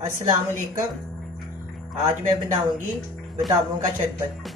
अस्सलाम वालेकुम। आज मैं बनाऊंगी बादामों का शरबत।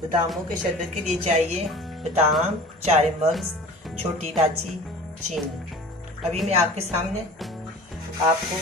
बादामों के शरबत के लिए चाहिए बादाम, 4 मगज, छोटी इलायची, चीनी। अभी मैं आपके सामने आपको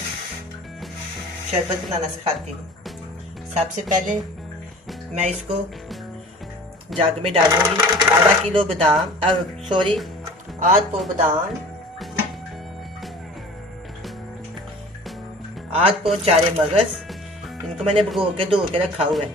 शरबत बनाना सिखाती हूँ। सबसे पहले मैं इसको जग में डालूंगी। आधा किलो बादाम, आध पौ बादाम, आध पौ 4 मगज। इनको मैंने भिगो के धो के रखा हुआ है।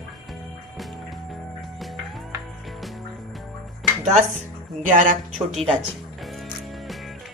10-11 छोटी इलायची।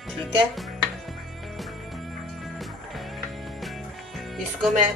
ठीक है, इसको मैं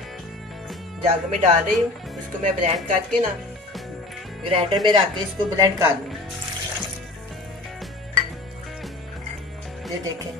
जग में डाल रही हूँ। इसको मैं ब्लेंड करके ना ग्राइंडर में रख के इसको ब्लेंड कर लूँ। ये देखें,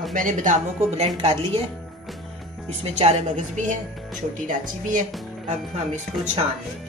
अब मैंने बादामों को ब्लेंड कर लिया है। इसमें 4 मगज भी हैं, छोटी इलायची भी है। अब हम इसको छान लेंगे।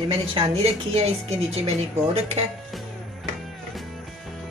ये मैंने छाननी रखी है, इसके नीचे मैंने एक बोल रखा है।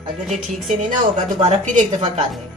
अगर ये ठीक से नहीं ना होगा दोबारा फिर एक दफा कर लेंगे।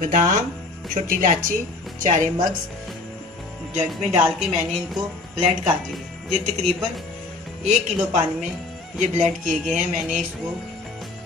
बादाम, छोटी इलायची, 4 मगज जग में डाल के मैंने इनको ब्लेंड कर लिया। ये तकरीबन 1 किलो पानी में ये ब्लेंड किए गए हैं। मैंने इसको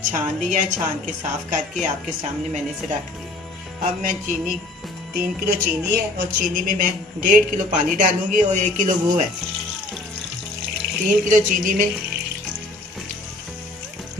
छान लिया है। छान के साफ करके आपके सामने मैंने इसे रख दिया। अब मैं चीनी, 3 किलो चीनी है और चीनी में मैं 1.5 किलो पानी डालूंगी और 1 किलो वो है। 3 किलो चीनी में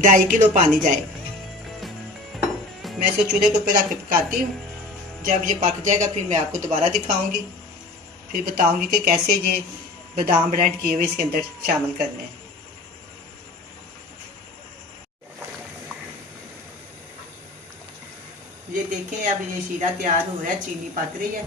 2.5 किलो पानी जाएगा। मैं इसे चूल्हे के ऊपर रख के पकाती हूँ। जब ये पक जाएगा फिर मैं आपको दोबारा दिखाऊंगी। फिर बताऊंगी कि कैसे ये बादाम ब्लेंड किए हुए इसके अंदर शामिल करने हैं। ये देखें, अब ये शीरा तैयार हो रहा है, चीनी पक रही है।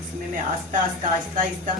इसमें मैं आस्ता आस्ता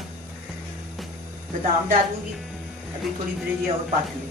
बादाम डालूंगी। अभी थोड़ी देर ये और पक ले।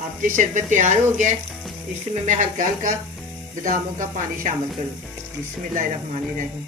अब ये शरबत तैयार हो गया है। इसमें मैं हल्का हल्का बादामों का पानी शामिल करूँ। बिस्मिल्लाहिर्रहमानिर्रहीम।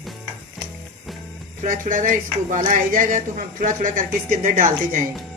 थोड़ा थोड़ा ना इसको उबाला आ जाएगा तो हम थोड़ा थोड़ा करके इसके अंदर डालते जाएंगे।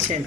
चल,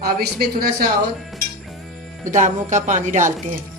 अब इसमें थोड़ा सा और बादामों का पानी डालते हैं।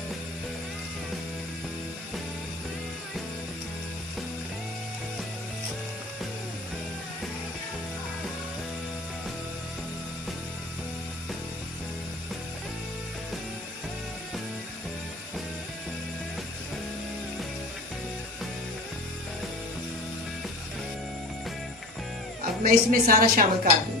अब मैं इसमें सारा शामिल कर दूंगी।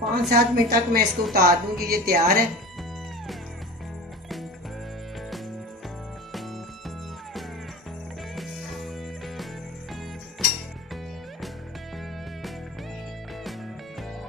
पाँच 7 मिनट तक मैं इसको उतार दूंगी। ये तैयार है।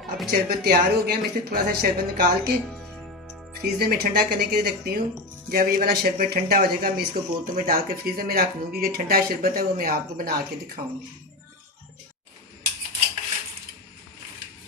अब शरबत तैयार हो गया। मैं इसमें थोड़ा सा शरबत निकाल के फ्रीजर में ठंडा करने के लिए रखती हूँ। जब ये वाला शरबत ठंडा हो जाएगा मैं इसको बोतलों में डाल के फ्रीजर में रख लूँगी। जो ठंडा शरबत है वो मैं आपको बना के दिखाऊंगी।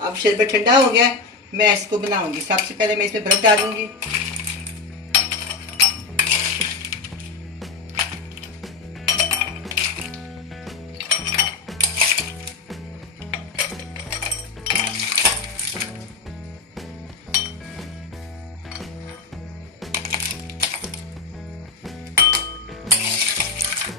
अब शरबत ठंडा हो गया है, मैं इसको बनाऊंगी। सबसे पहले मैं इसमें बर्फ डालूंगी।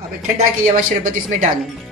अब ठंडा किया हुआ शरबत इसमें डालूंगी।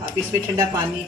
अब इसमें ठंडा पानी,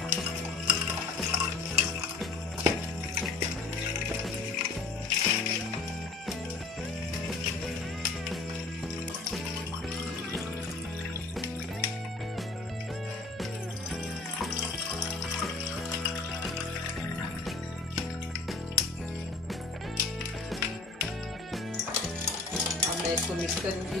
मैं इसको मिक्स करूंगी।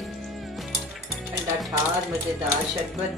ठंडा ठार मजेदार शरबत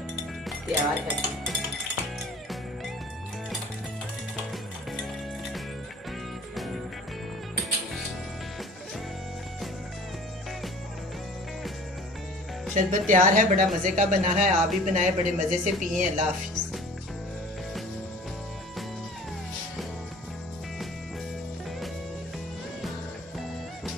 तैयार है। शरबत तैयार है, बड़ा मजे का बना है। आप भी बनाए, बड़े मजे से पिए। अल्लाह हाफिज।